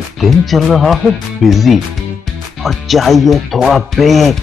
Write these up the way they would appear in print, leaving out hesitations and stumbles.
जब दिन चल रहा हो बिजी और चाहिए थोड़ा break.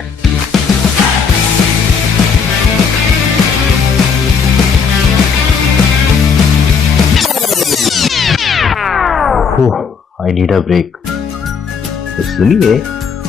I need a break. तो सुनिए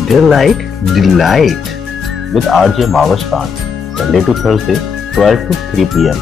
delight delight with RJ Mavas Khan, Sunday to Thursday 12 to 3 PM।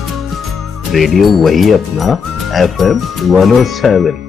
Radio वही अपना FM 107।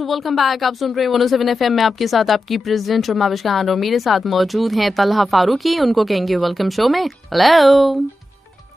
Welcome back. आप सुन रहे हैं 107 FM में आपके साथ आपकी प्रेसिडेंट माविश खान और मेरे साथ मौजूद हैं तलहा फारूकी। उनको कहेंगे वेलकम शो में। हेलो,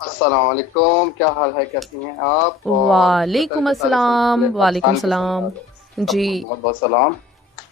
अस्सलाम वालेकुम, क्या हाल है, कैसी हैं आप? वालेकुम अस्सलाम। वालेकुम सलाम जी, बहुत बहुत सलाम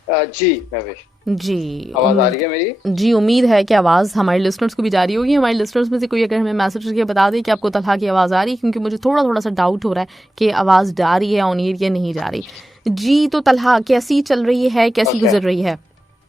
जी। महवेश जी, आवाज आ रही है मेरी? जी, उम्मीद है कि आवाज़ हमारे लिसनर्स को भी जा रही होगी। हमारे लिसनर्स में से कोई अगर हमें मैसेज करके बता दे कि आपको तलहा की आवाज़ आ रही है, क्योंकि मुझे थोड़ा सा डाउट हो रहा है कि आवाज़ जा रही है ऑन एयर या नहीं जा रही। जी, तो तलहा कैसी चल रही है, कैसी गुजर रही है?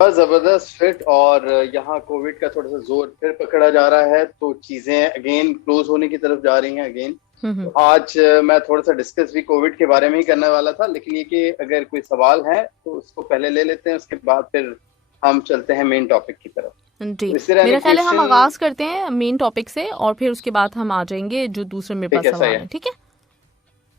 बस जबरदस्त फिट। और यहाँ कोविड का थोड़ा सा जोर फिर पकड़ा जा रहा है, तो चीजें अगेन क्लोज होने की तरफ जा रही हैं अगेन। तो आज मैं थोड़ा सा डिस्कस भी कोविड के बारे में ही करने वाला था, लेकिन ये कि अगर कोई सवाल है तो उसको पहले ले लेते हैं, उसके बाद फिर हम चलते हैं मेन टॉपिक की तरफ। जी, मेरा ख्याल है हम आगाज करते हैं मेन टॉपिक से और फिर उसके बाद हम आ जाएंगे जो दूसरे मेरे पास सवाल है। ठीक है,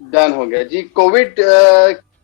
डन हो गया जी। कोविड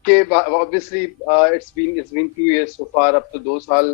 के ऑब्वियसली इट्स बीन 2 years सो फार। अब तो 2 साल,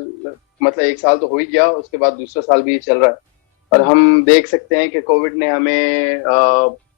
मतलब 1 साल तो हो ही गया, उसके बाद दूसरा साल भी चल रहा है। और हम देख सकते हैं कि कोविड ने हमें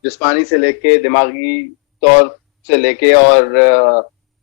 जिस्मानी से लेके, दिमागी तौर से लेके और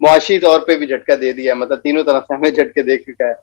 मुआशी तौर पे भी झटका दे दिया। मतलब तीनों तरफ से हमें झटके दे चुका है।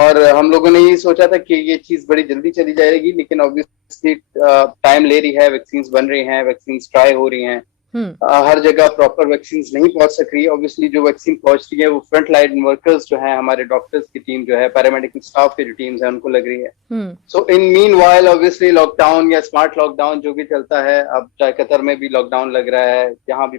और हम लोगों ने ये सोचा था कि ये चीज बड़ी जल्दी चली जाएगी, लेकिन ऑब्वियसली टाइम ले रही है। वैक्सीन बन रही हैं, वैक्सीन ट्राई हो रही हैं। हर जगह प्रॉपर वैक्सीन नहीं पहुंच सक रही है। ऑब्वियसली जो वैक्सीन पहुंच रही है वो फ्रंट लाइन वर्कर्स जो है, हमारे डॉक्टर्स की टीम जो है, पैरामेडिकल स्टाफ की जो टीम्स है, उनको लग रही है। सो in mean while obviously lockdown या स्मार्ट लॉकडाउन जो भी चलता है, अब चाहे कतर में भी लॉकडाउन लग रहा है, यहाँ भी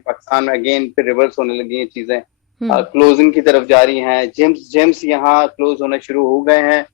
पाकिस्तान में अगेन फिर रिवर्स होने लगी हैं चीजें, क्लोजिंग की तरफ जा रही हैं। जिम्स यहाँ क्लोज होना शुरू हो गए हैं,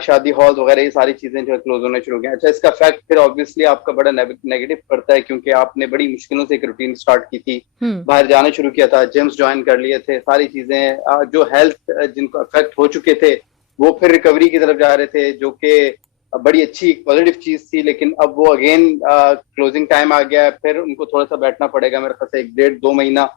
शादी हॉल वगैरह ये सारी चीजें जो क्लोज होने शुरू हो गए। अच्छा, इसका फैक्ट फिर ऑब्वियसली आपका बड़ा नेगेटिव पड़ता है, क्योंकि आपने बड़ी मुश्किलों से एक रूटीन स्टार्ट की थी, बाहर जाना शुरू किया था, जिम्स ज्वाइन कर लिए थे, सारी चीजें जो हेल्थ जिनको अफेक्ट हो चुके थे वो फिर रिकवरी की तरफ जा रहे थे, जो कि बड़ी अच्छी पॉजिटिव चीज थी। लेकिन अब वो अगेन क्लोजिंग टाइम आ गया है, फिर उनको थोड़ा सा बैठना पड़ेगा। मेरे ख्याल से 1-1.5-2 महीना,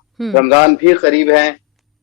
रमजान भी करीब है।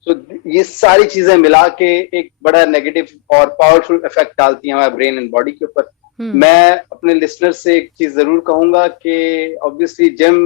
तो ये सारी चीजें मिला के एक बड़ा नेगेटिव और पावरफुल इफेक्ट डालती हैं हमारे ब्रेन एंड बॉडी के ऊपर। मैं अपने लिसनर से एक चीज जरूर कहूंगा कि obviously gym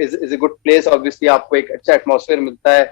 is a good place. Obviously आपको एक अच्छा एटमॉस्फेयर मिलता है,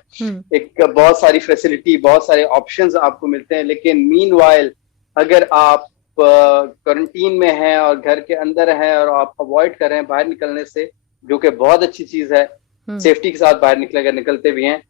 एक बहुत सारी फैसिलिटी, बहुत सारे ऑप्शंस आपको मिलते हैं। लेकिन मीनवाइल अगर आप क्वारंटीन में हैं और घर के अंदर हैं और आप अवॉइड कर रहे हैं बाहर निकलने से, जो कि बहुत अच्छी चीज है, सेफ्टी के साथ बाहर निकलते भी हैं,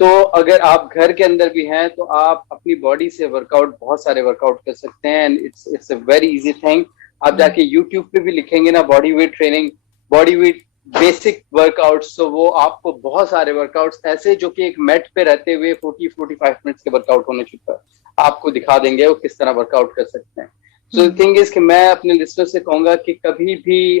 तो अगर आप घर के अंदर भी हैं तो आप अपनी बॉडी से बहुत सारे वर्कआउट कर सकते हैं। And it's a very easy thing. आप जाके यूट्यूब पे भी लिखेंगे ना body weight training, body weight basic workouts, तो वो आपको बहुत सारे वर्कआउट्स ऐसे जो कि एक मैट पे रहते हुए 40-45 मिनट्स के वर्कआउट होने चुका आपको दिखा देंगे वो किस तरह वर्कआउट कर सकते हैं। सो द थिंग इज कि मैं अपने लिस्टर से कहूंगा कि कभी भी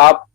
आप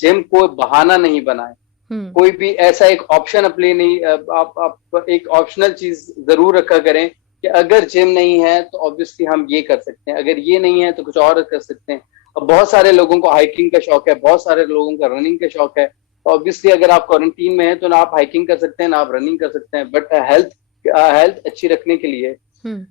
जिम को बहाना नहीं बनाएं, कोई भी ऐसा एक ऑप्शन अपने नहीं, आप एक ऑप्शनल चीज जरूर रखा करें कि अगर जिम नहीं है तो ऑब्वियसली हम ये कर सकते हैं, अगर ये नहीं है तो कुछ और कर सकते हैं। अब बहुत सारे लोगों को हाइकिंग का शौक है, बहुत सारे लोगों का रनिंग का शौक है। तो ऑब्वियसली अगर आप क्वारंटीन में हैं तो ना आप हाइकिंग कर सकते हैं ना आप रनिंग कर सकते हैं। बट हेल्थ अच्छी रखने के लिए,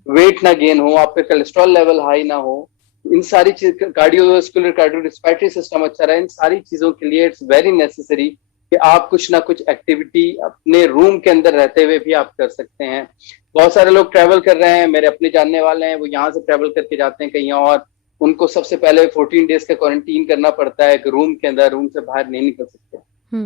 वेट ना गेन हो, आपका कोलेस्ट्रॉल लेवल हाई ना हो, इन सारी चीज, कार्डियोवास्कुलर कार्डियो रिस्पिरेटरी सिस्टम अच्छा रहे, इन सारी चीजों के लिए इट्स वेरी नेसेसरी कि आप कुछ ना कुछ एक्टिविटी अपने रूम के अंदर रहते हुए भी आप कर सकते हैं। बहुत सारे लोग ट्रैवल कर रहे हैं, मेरे अपने जानने वाले हैं, वो यहाँ से ट्रैवल करके जाते हैं कहीं और, उनको सबसे पहले 14 डेज का क्वारंटीन करना पड़ता है रूम के अंदर, रूम से बाहर नहीं निकल सकते।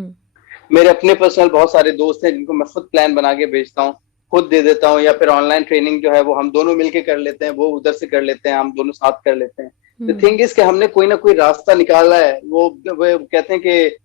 मेरे अपने पर्सनल बहुत सारे दोस्त हैं जिनको मैं खुद प्लान बना के भेजता हूँ, खुद दे देता हूँ, या फिर ऑनलाइन ट्रेनिंग जो है वो हम दोनों मिलके कर लेते हैं, वो उधर से कर लेते हैं, हम दोनों साथ कर लेते हैं। द थिंग इज कि हमने कोई ना कोई रास्ता निकाला है। वो कहते हैं कि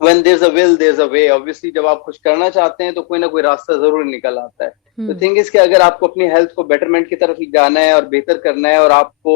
when there's a will there's a way। obviously जब आप कुछ करना चाहते हैं तो कोई ना कोई रास्ता जरूर निकल आता है। तो थिंग इज कि अगर आपको अपनी हेल्थ को बेटरमेंट की तरफ जाना है और बेहतर करना है और आपको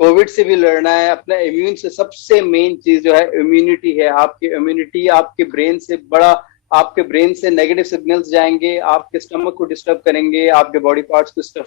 कोविड से भी लड़ना है, अपना इम्यून से, सबसे मेन चीज जो है इम्यूनिटी है। आपकी इम्यूनिटी आपके ब्रेन से बड़ा, आपके ब्रेन से नेगेटिव सिग्नल्स जाएंगे, आपके स्टमक को डिस्टर्ब करेंगे, आपके बॉडी पार्ट्स को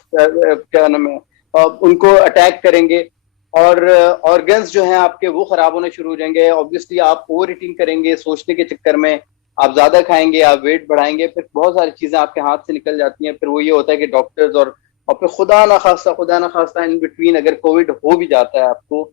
क्या नाम है, उनको अटैक करेंगे, और ऑर्गन्स जो हैं आपके वो खराब होना शुरू हो जाएंगे। ऑब्वियसली आप ओवर ईटिंग करेंगे, सोचने के चक्कर में आप ज्यादा खाएंगे, आप वेट बढ़ाएंगे, फिर बहुत सारी चीजें आपके हाथ से निकल जाती हैं। फिर वो ये होता है कि डॉक्टर्स और फिर खुदा ना खास्ता इन बिटवीन अगर कोविड हो भी जाता है आपको,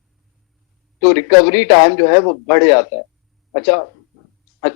तो रिकवरी टाइम जो है वो बढ़ जाता है। अच्छा,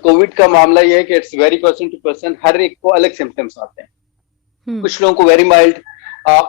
कोविड का मामला ये है कि it's very person to person, हर एक को अलग सिम्टम्स आते हैं। कुछ लोगों को वेरी माइल्ड,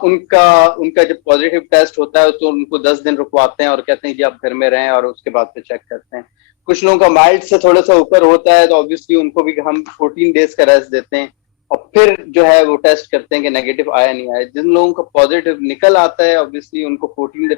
उनका जब पॉजिटिव टेस्ट होता है तो उनको 10 दिन रुकवाते हैं और कहते हैं कि आप घर में रहें, और उसके बाद फिर चेक करते हैं। कुछ लोगों का माइल्ड से थोड़ा सा ऊपर होता है तो ऑब्वियसली उनको भी हम 14 डेज का रेस्ट देते हैं, और फिर जो है वो टेस्ट करते हैं कि नेगेटिव आया नहीं आया। जिन लोगों का पॉजिटिव निकल आता है ऑब्वियसली उनको 14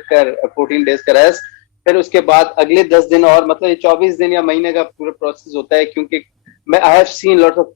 डेज का रेस्ट, फिर उसके बाद अगले 10 दिन, और मतलब ये 24 दिन या महीने का पूरा प्रोसेस होता है। क्योंकि मैं I have seen lot of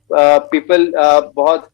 people, बहुत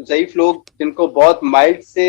ज़ईफ लोग जिनको बहुत माइल्ड से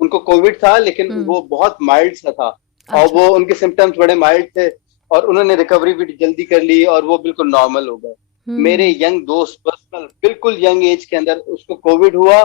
उनको कोविड था लेकिन वो बहुत माइल्ड सा था, और वो उनके सिम्टम्स बड़े माइल्ड थे और उन्होंने रिकवरी भी जल्दी कर ली और वो बिल्कुल नॉर्मल हो गए। मेरे यंग दोस्त पर्सनल बिल्कुल यंग एज के अंदर उसको कोविड हुआ,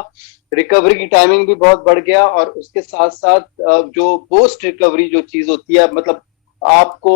रिकवरी की टाइमिंग भी बहुत बढ़ गया, और उसके साथ साथ जो पोस्ट रिकवरी जो चीज होती है, मतलब आपको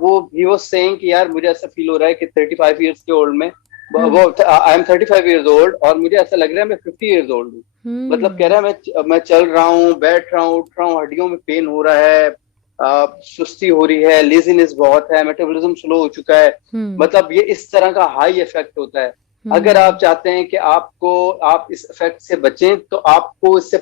वो ही वाज सेइंग कि यार मुझे ऐसा फील हो रहा है कि 35 इयर्स के ओल्ड में, वो आई एम 35 इयर्स ओल्ड और मुझे ऐसा लग रहा है मैं 50 इयर्स ओल्ड हूँ। मतलब कह रहा है मैं चल रहा हूँ, बैठ रहा हूँ, उठ रहा हूँ, हड्डियों में पेन हो रहा है, सुस्ती हो रही है, लेजीनेस बहुत है, मेटाबॉलिज्म स्लो हो चुका है। मतलब ये इस तरह का हाई इफेक्ट होता है। अगर आप चाहते हैं कि आप इस इफेक्ट से बचें तो आपको इससे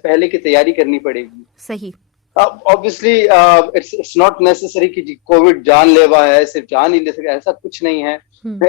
पहले की तैयारी करनी पड़ेगी। सही। ऑब्वियसली इट्स नॉट नेसेसरी कि कोविड जानलेवा है, सिर्फ जान ही ले सके, ऐसा कुछ नहीं है।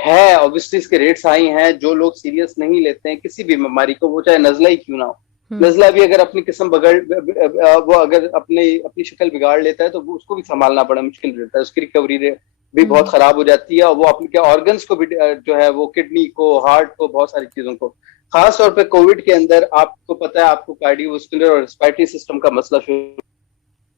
है ऑब्वियसली इसके रेट्स हाई हैं। जो लोग सीरियस नहीं लेते हैं किसी भी बीमारी को, वो चाहे नजला ही क्यों ना हो, नजला भी अगर अपनी किस्म वो अगर अपनी शक्ल बिगाड़ लेता है तो वो उसको भी संभालना बड़ा मुश्किल रहता है, उसकी रिकवरी भी बहुत खराब हो जाती है, और वो अपने ऑर्गन्स को भी जो है वो किडनी को, हार्ट को, बहुत सारी चीजों को, खास तौर पे कोविड के अंदर आपको पता है आपको कार्डियोवास्कुलर और रेस्पिरेटरी सिस्टम का मसला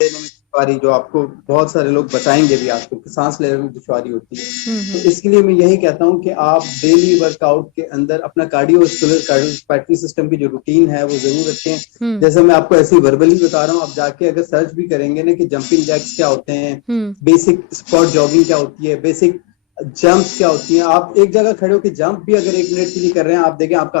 दुश्वारी, जो आपको बहुत सारे लोग बताएंगे भी आपको कि सांस लेने में दुश्वारी होती है। तो इसके लिए मैं यही कहता हूँ कि आप डेली वर्कआउट के अंदर अपना कार्डियोवास्कुलर कार्डियोरेस्पिरेटरी सिस्टम की जो रूटीन है वो जरूर रखें। जैसे मैं आपको ऐसे वर्बली बता रहा हूँ, आप जाके अगर सर्च भी करेंगे ना कि जंपिंग जैक्स क्या होते हैं, बेसिक स्पॉट जॉगिंग क्या होती है, बेसिक जंप्स क्या होती हैं, आप एक जगह खड़े होकर जंप भी अगर 1 मिनट के लिए कर रहे हैं, आप देखें आपका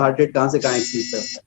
हार्ट रेट कहाँ से कहाँ एक्सीड करता है।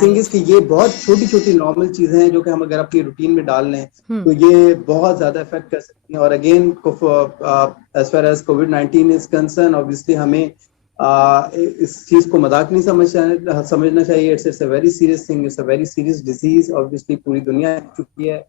थिंग इज कि ये बहुत छोटी छोटी नॉर्मल चीजें हैं जो कि हम अगर अपनी रूटीन में डाल लें तो ये बहुत ज्यादा इफेक्ट कर सकती हैं। और अगेन एज फार एज कोविड-19 इज कंसर्न, ऑब्वियसली हमें इस चीज को मजाक नहीं समझना चाहिए। It's a very serious thing, it's a very serious disease. Obviously पूरी दुनिया चुकी है,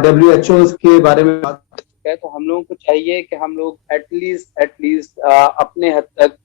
WHO के बारे में बात है, तो हम लोगों को चाहिए कि हम लोग एटलीस्ट अपने हद तक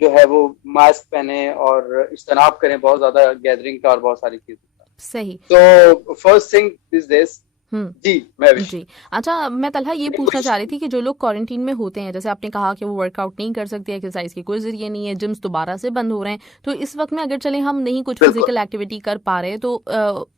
जो है वो मास्क पहने और इज्तनाब करें बहुत ज्यादा गैदरिंग का और बहुत सारी चीजें का। सही। तो फर्स्ट थिंग इज दिस। जी मैं भी जी। अच्छा, मैं तलहा ये पूछना चाह रही थी कि जो लोग क्वारंटीन में होते हैं, जैसे आपने कहा कि वो वर्कआउट नहीं कर सकते, एक्सरसाइज के कोई जरिए नहीं है, जिम्स दोबारा से बंद हो रहे हैं, तो इस वक्त में अगर चले हम नहीं कुछ फिजिकल एक्टिविटी कर पा रहे तो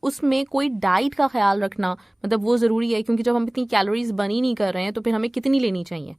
उसमें कोई डाइट का ख्याल रखना मतलब वो जरूरी है, क्योंकि जब हम इतनी कैलोरीज बर्न ही नहीं कर रहे हैं तो फिर हमें कितनी लेनी चाहिए?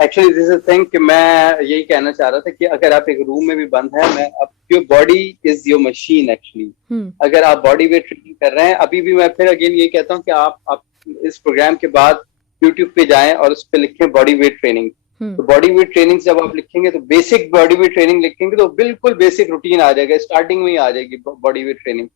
एक्चुअली दिस इज थिंग कि मैं यही कहना चाह रहा था कि अगर आप एक रूम में भी बंद है, मैं अब your body is your machine actually. अगर आप बॉडी वेट ट्रेनिंग कर रहे हैं, अभी भी मैं फिर अगेन ये कहता हूँ कि आप इस प्रोग्राम के बाद यूट्यूब पे जाएं और उस पर लिखें बॉडी वेट ट्रेनिंग। तो बॉडी वेट ट्रेनिंग जब आप लिखेंगे तो बेसिक बॉडी वेट ट्रेनिंग लिखेंगे तो बिल्कुल बेसिक रूटीन आ जाएगा, स्टार्टिंग में ही आ जाएगी body weight training.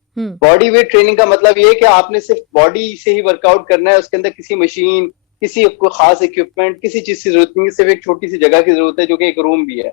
Body weight training का मतलब ये है कि आपने सिर्फ बॉडी से ही वर्कआउट करना है, उसके अंदर किसी मशीन, किसी को खास इक्विपमेंट, किसी चीज की जरूरत नहीं है, सिर्फ एक छोटी सी जगह की जरूरत है जो कि एक रूम भी है।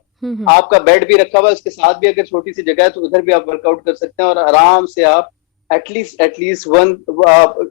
आपका बेड भी रखा हुआ है, उसके साथ भी अगर छोटी सी जगह है तो उधर भी आप वर्कआउट कर सकते हैं और आराम से आप एटलीस्ट वन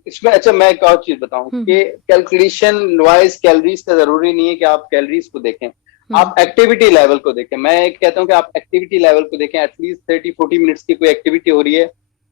इसमें। अच्छा, मैं एक और चीज बताऊं कि कैलकुलेशन वाइज कैलोरीज का जरूरी नहीं है कि आप कैलोरीज को देखें, आप एक्टिविटी लेवल को देखें। मैं कहता हूं कि आप एक्टिविटी लेवल को देखें, एटलीस्ट 30-40 मिनट्स की कोई एक्टिविटी हो रही है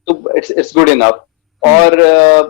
तो इट्स गुड इनफ। और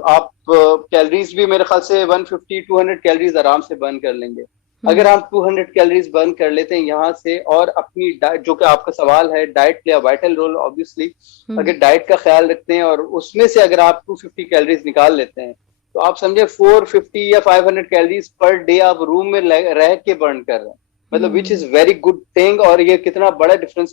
आप कैलोरीज भी मेरे ख्याल से 150-200 कैलोरीज आराम से बर्न कर लेंगे। अगर हम 200 कैलोरीज बर्न कर लेते हैं यहाँ से, और अपनी डाइट, जो कि आपका सवाल है, diet play vital role obviously, अगर डाइट का ख्याल रखते हैं और उसमें से अगर आप 250 कैलोरीज निकाल लेते हैं तो आप समझे 450 या 500 कैलोरीज पर डे आप रूम में रह के बर्न कर रहे हैं, मतलब which is very good thing, और ये कितना बड़ा डिफरेंस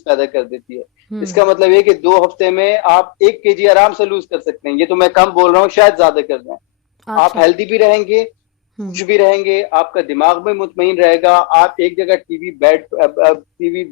पैदा कर देती है। इसका मतलब ये कि 2 हफ्ते में आप 1 kg आराम से लूज कर सकते हैं। ये तो मैं कम बोल रहा हूँ, शायद ज्यादा कर रहे हैं। आप हेल्दी भी रहेंगे, खुश भी रहेंगे, आपका दिमाग में मुतमईन रहेगा, आप एक जगह टीवी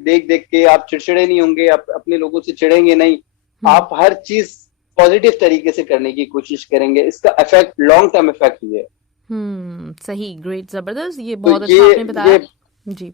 देख देख के आप चिड़चिड़े नहीं होंगे, आप अपने लोगों से चिड़ेंगे नहीं, आप हर चीज पॉजिटिव तरीके से करने की कोशिश करेंगे। इसका इफेक्ट लॉन्ग टर्म इफेक्ट ये है। सही, ग्रेट, जबरदस्त, ये बहुत अच्छा आपने बताया जी।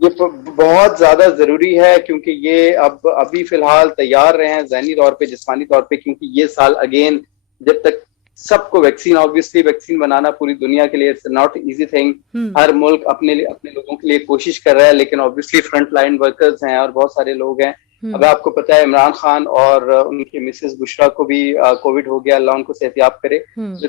ये बहुत ज्यादा जरूरी है, क्योंकि ये अभी फिलहाल तैयार रहे हैं ज़हनी तौर पे, जिस्मानी तौर पे, क्योंकि ये साल अगेन जब तक सबको वैक्सीन, ऑब्वियसली वैक्सीन बनाना पूरी दुनिया के लिए इट्स नॉट इजी थिंग। हर मुल्क अपने लोगों के लिए कोशिश कर रहा है, लेकिन ऑब्वियसली फ्रंट लाइन वर्कर्स हैं और बहुत सारे लोग हैं। अब आपको पता है इमरान खान और उनकी मिसेस बुशरा को भी कोविड हो गया, अल्लाह उनको सेहतियाब करे। द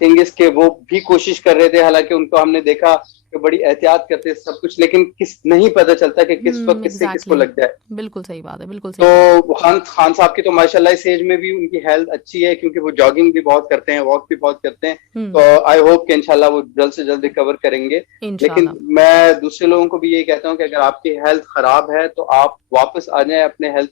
थिंग इज के वो भी कोशिश कर रहे थे, हालांकि उनको हमने देखा कि बड़ी एहतियात करते सब कुछ, लेकिन नहीं पता चलता कि किस वक्त किसको लग जाए। बिल्कुल सही बात है, बिल्कुल सही। तो खान साहब की तो माशाल्लाह इस एज में भी उनकी हेल्थ अच्छी है, क्योंकि वो जॉगिंग भी बहुत करते हैं, वॉक भी बहुत करते हैं। तो आई होप कि इंशाल्लाह वो जल्द से जल्द रिकवर करेंगे। लेकिन मैं दूसरे लोगों को भी ये कहता हूँ कि अगर आपकी हेल्थ खराब है तो आप वापस आ जाए अपने हेल्थ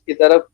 की तरफ,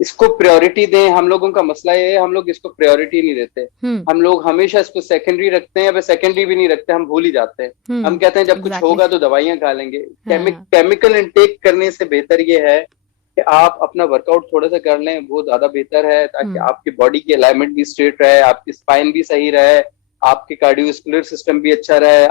इसको प्रायोरिटी दें। हम लोगों का मसला ये है, हम लोग इसको प्रायोरिटी नहीं देते। हम लोग हमेशा इसको सेकेंडरी रखते हैं, या सेकेंडरी भी नहीं रखते, हम भूल ही जाते हैं। हम कहते हैं जब कुछ होगा तो दवाइयां खा लेंगे। केमिकल इनटेक करने से बेहतर ये है कि आप अपना वर्कआउट थोड़ा सा कर लें, वो ज्यादा बेहतर है, ताकि आपकी बॉडी की अलाइनमेंट भी स्ट्रेट रहे, आपकी स्पाइन भी सही रहे, आपके कार्डियोवास्कुलर सिस्टम भी अच्छा रहे,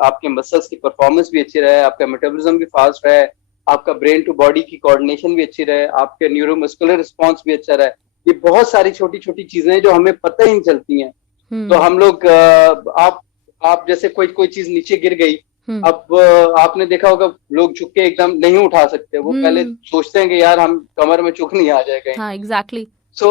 आपके मसल्स की परफॉर्मेंस भी अच्छी रहे, आपका मेटाबॉलिज्म भी फास्ट रहे, आपका ब्रेन टू बॉडी की कोऑर्डिनेशन भी अच्छी रहे, आपके न्यूरोमस्कुलर रिस्पॉन्स भी अच्छा रहे। ये बहुत सारी छोटी छोटी चीजें हैं जो हमें पता ही नहीं चलती हैं। तो हम लोग आप जैसे कोई चीज नीचे गिर गई, अब आपने देखा होगा लोग झुक के एकदम नहीं उठा सकते, वो पहले सोचते हैं कि यार हम कमर में चुक नहीं आ जाएगा। हाँ, एग्जैक्टली। सो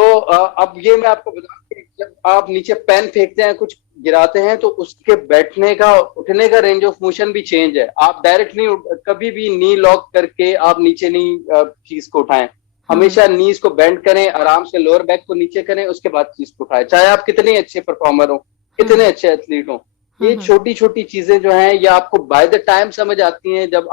अब ये मैं आपको बताऊं कि जब आप नीचे पेन फेंकते हैं, कुछ गिराते हैं, तो उसके बैठने का उठने का रेंज ऑफ मोशन भी चेंज है। आप डायरेक्ट नहीं, कभी भी नी लॉक करके आप नीचे नहीं चीज को उठाएं। हमेशा नीज को बेंड करें, आराम से लोअर बैक को नीचे करें, उसके बाद चीज को उठाएं, चाहे आप कितने अच्छे परफॉर्मर हो, कितने अच्छे एथलीट हो। ये छोटी छोटी चीजें जो हैं ये आपको बाय द टाइम समझ आती हैं जब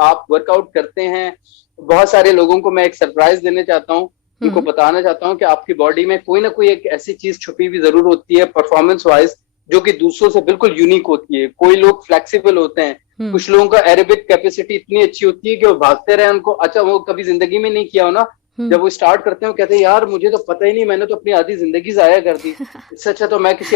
आप वर्कआउट करते हैं। बहुत सारे लोगों को मैं एक सरप्राइज देने चाहता हूँ, उनको बताना चाहता हूँ कि आपकी बॉडी में कोई ना कोई एक ऐसी चीज छुपी हुई जरूर होती है परफॉर्मेंस वाइज, जो कि दूसरों से बिल्कुल यूनिक होती है। कोई लोग फ्लेक्सिबल होते हैं, कुछ लोगों का एरोबिक कैपेसिटी इतनी अच्छी होती है कि वो भागते रहे, उनको अच्छा वो कभी जिंदगी में नहीं किया हो ना, जब वो स्टार्ट करते हैं वो कहते हैं यार मुझे तो पता ही नहीं, मैंने तो अपनी आधी जिंदगी जाया कर दी, इससे अच्छा तो मैं किसी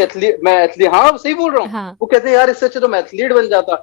एथलीट हाँ सही बोल रहा हूँ। हाँ। वो कहते हैं यार इससे अच्छा तो मैं एथलीट बन जाता।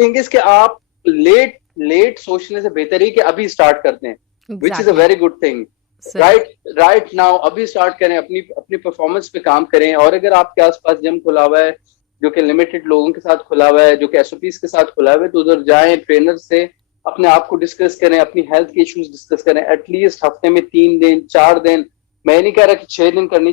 थिंग इज कि आप लेट सोचने से बेहतर है कि अभी स्टार्ट करते हैं, which is a very good thing. Right now अभी स्टार्ट करें, अपनी परफॉर्मेंस पे काम करें। और अगर आपके आसपास जिम खुला हुआ है जो कि लिमिटेड लोगों के साथ खुला हुआ है, जो कि एसओपीज के साथ खुला हुआ है, तो उधर जाएं, ट्रेनर से अपने आप को डिस्कस करें, अपनी हेल्थ के इश्यूज डिस्कस करें। एटलीस्ट हफ्ते में 3 दिन 4 दिन, मैं नहीं कह रहा कि 6 दिन करनी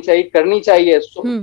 चाहिए।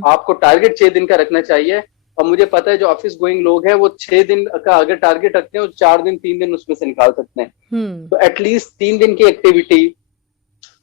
आपको टारगेट 6 दिन का रखना चाहिए। और मुझे पता है जो ऑफिस गोइंग लोग हैं वो 6 दिन का अगर टारगेट रखते हैं वो 4 दिन 3 दिन उसमें से निकाल सकते हैं। तो एटलीस्ट 3 दिन की एक्टिविटी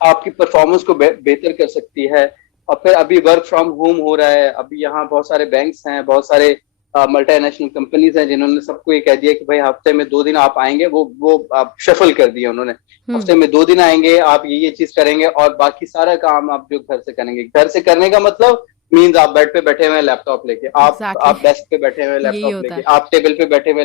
आपकी परफॉर्मेंस को बेहतर कर सकती है। और फिर अभी वर्क फ्रॉम होम हो रहा है, अभी यहाँ बहुत सारे बैंक्स हैं, बहुत सारे मल्टीनेशनल कंपनीज हैं जिन्होंने सबको ये कह दिया कि भाई हफ्ते में 2 दिन आप आएंगे, वो आप शफल कर दिया उन्होंने। हफ्ते में 2 दिन आएंगे, आप ये चीज करेंगे और बाकी सारा काम आप जो घर से करेंगे। घर से करने का मतलब मीन्स आप बेड पे बैठे हुए लैपटॉप लेके, आप डेस्क पे बैठे हुए लैपटॉप लेके, आप टेबल पे बैठे हुए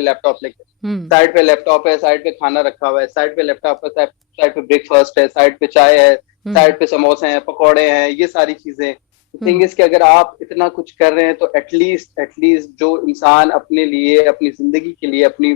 लैपटॉप लेके, साइड पे लैपटॉप है, साइड पे खाना रखा हुआ है, साइड पे लैपटॉप है, साइड पे ब्रेकफास्ट है, साइड पे चाय है, साइड पे समोसे हैं, पकौड़े हैं, ये सारी चीजें। थिंग इज कि अगर आप इतना कुछ कर रहे हैं तो एटलीस्ट जो इंसान अपने लिए, अपनी जिंदगी के लिए, अपनी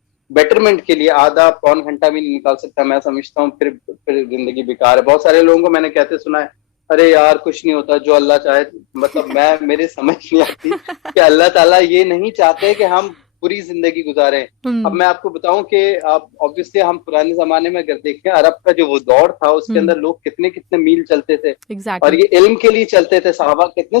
बेटरमेंट के लिए आधा पौन घंटा भी नहीं निकाल सकता, मैं समझता हूँ फिर जिंदगी बेकार है। बहुत सारे लोगों को मैंने कहते सुना है, अरे यार कुछ नहीं होता, जो अल्लाह चाहे। मतलब मेरे समझ नहीं आती कि अल्लाह ताला ये नहीं चाहते कि हम पूरी जिंदगी गुजारें। अब मैं आपको बताऊं कि आप ऑब्वियसली हम पुराने जमाने में अगर देखें, अरब का जो वो दौर था उसके अंदर लोग कितने कितने मील चलते थे। और ये इल्म के लिए चलते थे। कितने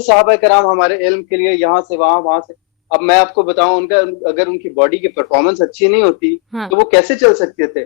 सहाबा कराम हमारे इल्म के लिए यहाँ से वहां से। अब मैं आपको बताऊं अगर उनकी बॉडी की परफॉर्मेंस अच्छी नहीं होती तो वो कैसे चल सकते थे।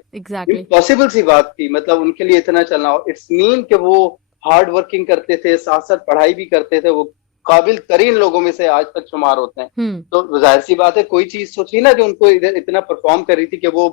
इम्पॉसिबल सी बात थी, मतलब उनके लिए इतना चलना। इट्स मीन कि वो हार्ड वर्किंग करते थे, साथ साथ पढ़ाई भी करते थे, वो काबिल तरीन लोगों में से आज तक शुमार होते हैं। तो जाहिर सी बात है, कोई चीज सोची ना जो उनको इतना परफॉर्म कर रही थी कि वो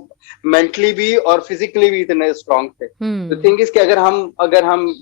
मेंटली भी और फिजिकली भी इतने स्ट्रांग थे। तो थिंग इज कि अगर हम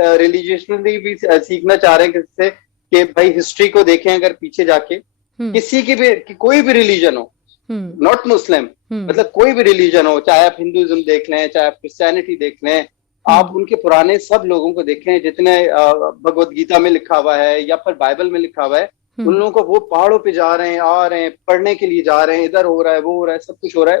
रिलीजियसली भी सीखना चाह रहे हैं किससे, कि भाई हिस्ट्री को देखें अगर पीछे जाके, किसी की भी कोई भी रिलीजन हो, नॉट मुस्लिम, मतलब कोई भी रिलीजन हो, चाहे आप हिंदुइज्म देख लें, चाहे आप क्रिश्चियनिटी देख लें, आप उनके पुराने सब लोगों को देखें जितने भगवत गीता में लिखा हुआ है या फिर बाइबल में लिखा हुआ है, उन लोगों को वो पहाड़ों पे जा रहे हैं, आ रहे हैं, पढ़ने के लिए जा रहे हैं, इधर हो रहा है, वो हो रहा है, सब कुछ हो रहा है,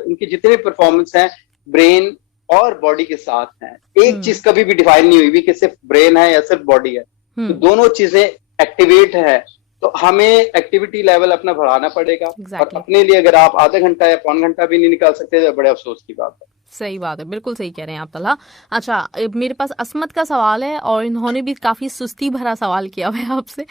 उनकी जितने परफॉर्मेंस हैं ब्रेन और बॉडी के साथ हैं। एक चीज कभी भी डिफाइन नहीं हुई भी कि सिर्फ ब्रेन है या सिर्फ बॉडी है, तो दोनों चीजें एक्टिवेट है। तो हमें एक्टिविटी लेवल अपना बढ़ाना पड़ेगा। और अपने लिए अगर आप आधा घंटा या पौन घंटा भी नहीं निकाल सकते तो बड़े अफसोस की बात है। सही बात है, बिल्कुल सही कह रहे हैं आप तलहा। अच्छा, मेरे पास असमत का सवाल है और इन्होंने भी काफी सुस्ती भरा सवाल किया हुआ है आपसे।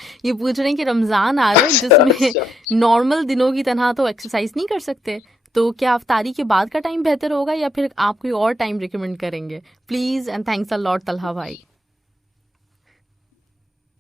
ये पूछ रहे हैं कि रमजान आ रहा है जिसमें नॉर्मल दिनों की तरह तो एक्सरसाइज नहीं कर सकते, तो क्या अफ्तारी के बाद का टाइम बेहतर होगा या फिर आप कोई और टाइम रिकमेंड करेंगे? Please and thanks a lot Talha भाई।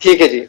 ठीक है जी,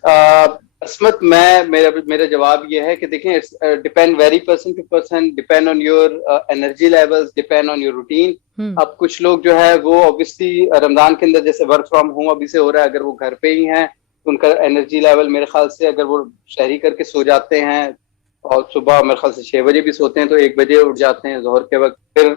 असमत, मेरा जवाब ये है कि देखें, depend very person to person, depend on your energy levels, depend on your routine. अब कुछ लोग जो है वो ऑब्वियसली रमजान के अंदर जैसे वर्क फ्रॉम होम अभी से हो रहा है, अगर वो घर पे ही हैं तो उनका एनर्जी लेवल मेरे ख्याल से, अगर वो शहरी करके सो जाते हैं और सुबह मेरे ख्याल से 6 बजे भी सोते हैं तो 1 बजे उठ जाते हैं जोहर के वक्त, फिर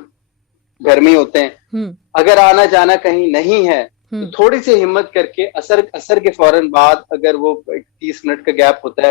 घर में ही होते हैं। अगर आना जाना कहीं नहीं है तो थोड़ी सी हिम्मत करके असर के फौरन बाद, अगर वो 30 मिनट का गैप होता है,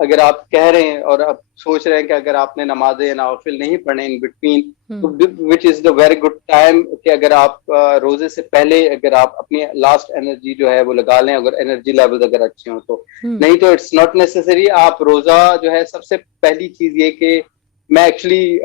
अगर आप कह रहे हैं और आप सोच रहे हैं कि अगर आपने नमाजें नवाफिल नहीं पढ़े इन बिटवीन, तो which is the very good time कि अगर आप रोजे से पहले अगर आप अपनी लास्ट एनर्जी जो है वो लगा लें, अगर एनर्जी लेवल अगर अच्छे हो तो। नहीं तो इट्स नॉट नेसेसरी। आप रोजा जो है, सबसे पहली चीज ये कि मैं एक्चुअली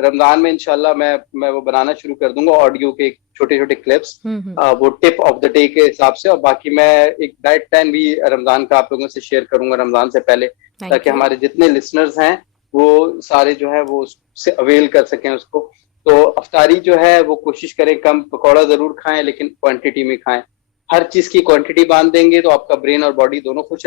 रमजान में इंशाल्लाह मैं वो बनाना शुरू कर दूंगा, ऑडियो के छोटे छोटे क्लिप्स, वो टिप ऑफ द डे के हिसाब से, और बाकी मैं एक डाइट प्लान भी रमजान का आप लोगों से शेयर करूंगा रमजान से पहले, ताकि हमारे जितने लिसनर्स हैं वो सारे जो है वो उससे अवेल कर सकें उसको। तो अफ्तारी जो है वो कोशिश करें कम पकौड़ा जरूर खाएं, लेकिन क्वांटिटी में खाएं। हर चीज की क्वांटिटी बांध देंगे तो आपका ब्रेन और बॉडी दोनों खुश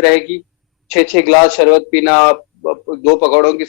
रहेगी। 6-6 गिलास शरबत पीना, 2 पकौड़ों की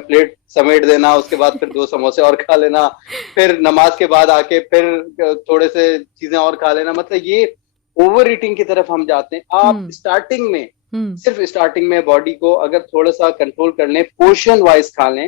प्लेट समेट देना, उसके बाद फिर 2 समोसे और खा लेना, फिर नमाज के बाद आके फिर थोड़े से चीजें और खा लेना, मतलब ये ओवर ईटिंग की तरफ हम जाते हैं। आप स्टार्टिंग में सिर्फ स्टार्टिंग में बॉडी को अगर थोड़ा सा कंट्रोल कर लें, पोर्शन वाइज खा लें,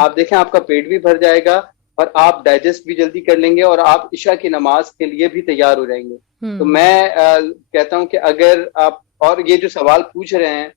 आप देखें आपका पेट भी भर जाएगा और आप डाइजेस्ट भी जल्दी कर लेंगे और आप इशा की नमाज के लिए भी तैयार हो जाएंगे। तो मैं कहता हूं कि अगर आप, और ये जो सवाल पूछ रहे हैं,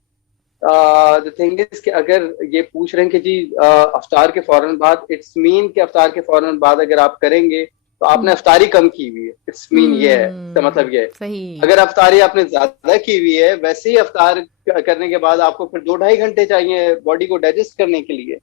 द थिंग इज कि अगर ये पूछ रहे हैं कि जी अफ्तार के फौरन बाद, इट्स मीन कि अफ्तार के फौरन बाद अगर आप करेंगे तो आपने अफ्तारी कम की हुई है, इट्स मीन ये है, इसका मतलब ये है। अगर अफ्तारी आपने ज्यादा की हुई है, वैसे ही अफ्तार करने के बाद आपको फिर 2-2.5 घंटे चाहिए बॉडी को डाइजेस्ट करने के लिए,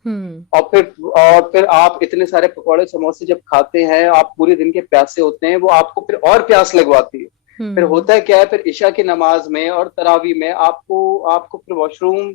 और फिर आप इतने सारे पकौड़े समोसे जब खाते हैं, आप पूरे दिन के प्यासे होते हैं, वो आपको फिर और प्यास लगवाती है। फिर होता है क्या है, फिर इशा की नमाज में और तरावी में आपको फिर वॉशरूम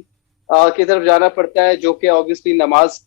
की तरफ जाना पड़ता है, जो कि ऑब्वियसली नमाज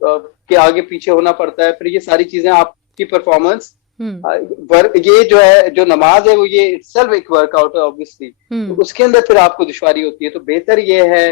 के आगे पीछे होना पड़ता है। फिर ये सारी चीजें आपकी परफॉर्मेंस, ये जो है, जो नमाज है वो ये इटसेल्फ एक वर्कआउट है ऑब्वियसली, तो उसके अंदर फिर आपको दुश्वारी होती है। तो बेहतर ये है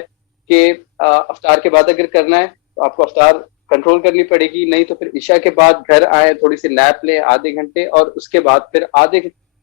कि अफ्तार के बाद अगर करना है तो आपको अफ्तार कंट्रोल करनी पड़ेगी, नहीं तो फिर इशा के बाद घर आए, थोड़ी सी नैप लें आधे घंटे, और उसके बाद फिर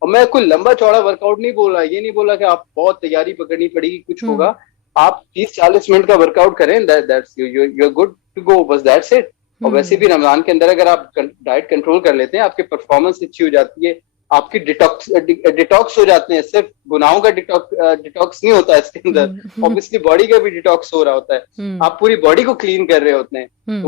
और मैं कोई लंबा चौड़ा वर्कआउट नहीं बोला, ये नहीं बोला कि आप बहुत तैयारी पकड़नी पड़ेगी, कुछ होगा, आप 30-40 मिनट का वर्कआउट करें, that's you are good to go, बस दैट्स इट। और वैसे भी रमजान के अंदर अगर आप डाइट कंट्रोल कर लेते हैं, आपकी परफॉर्मेंस अच्छी हो जाती है, आपकी डिटॉक्स हो जाते हैं। सिर्फ गुनाहों का डिटॉक्स नहीं होता है इसके अंदर, ऑब्वियसली बॉडी का भी डिटॉक्स हो रहा होता है। आप पूरी बॉडी को क्लीन कर रहे होते हैं, तो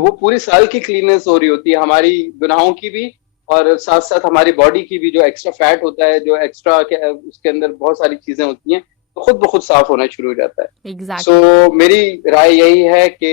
वो पूरी साल की क्लीननेस हो रही होती है, हमारी गुनाहों की भी और साथ साथ हमारी बॉडी की भी। जो एक्स्ट्रा फैट होता है, जो एक्स्ट्रा उसके अंदर बहुत सारी चीजें होती हैं, तो खुद ब खुद साफ होना शुरू हो जाता है। एग्जैक्टली। सो मेरी राय यही है कि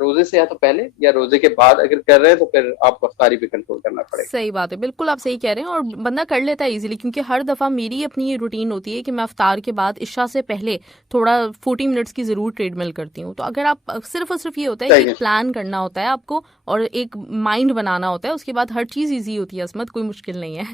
रोजे से या तो पहले या रोजे के बाद अगर कर रहे हैं तो फिर आपको अफ्तारी पे कंट्रोल करना पड़ेगा। सही बात है, बिल्कुल आप सही कह रहे हैं, और बंदा कर लेता है इजीली, क्योंकि हर दफ़ा मेरी अपनी ये रूटीन होती है कि मैं अफ्तार के बाद इशा से पहले थोड़ा 40 मिनट्स की ज़रूर ट्रेडमिल करती हूँ। तो अगर आप सिर्फ और सिर्फ ये होता है कि एक प्लान करना होता है आपको और एक माइंड बनाना होता है, उसके बाद हर चीज़ ईजी होती है, असमत कोई मुश्किल नहीं है।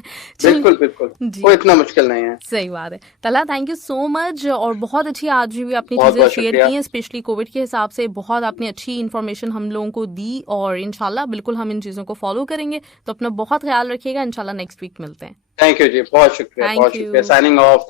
बिल्कुल बिल्कुल, वो इतना मुश्किल नहीं है। सही बात है। तला, थैंक यू सो मच, और बहुत अच्छी आज भी आपने चीज़ें शेयर की हैं, स्पेशली कोविड के हिसाब से बहुत आपने अच्छी इन्फॉर्मेशन हम लोगों को दी, और इंशाल्लाह बिल्कुल हम इन चीज़ों को फॉलो करेंगे। तो अपना बहुत ख्याल रखिएगा, इंशाल्लाह नेक्स्ट वीक मिलते हैं। थैंक यू जी, बहुत शुक्रिया, बहुत शुक्रिया। Signing off.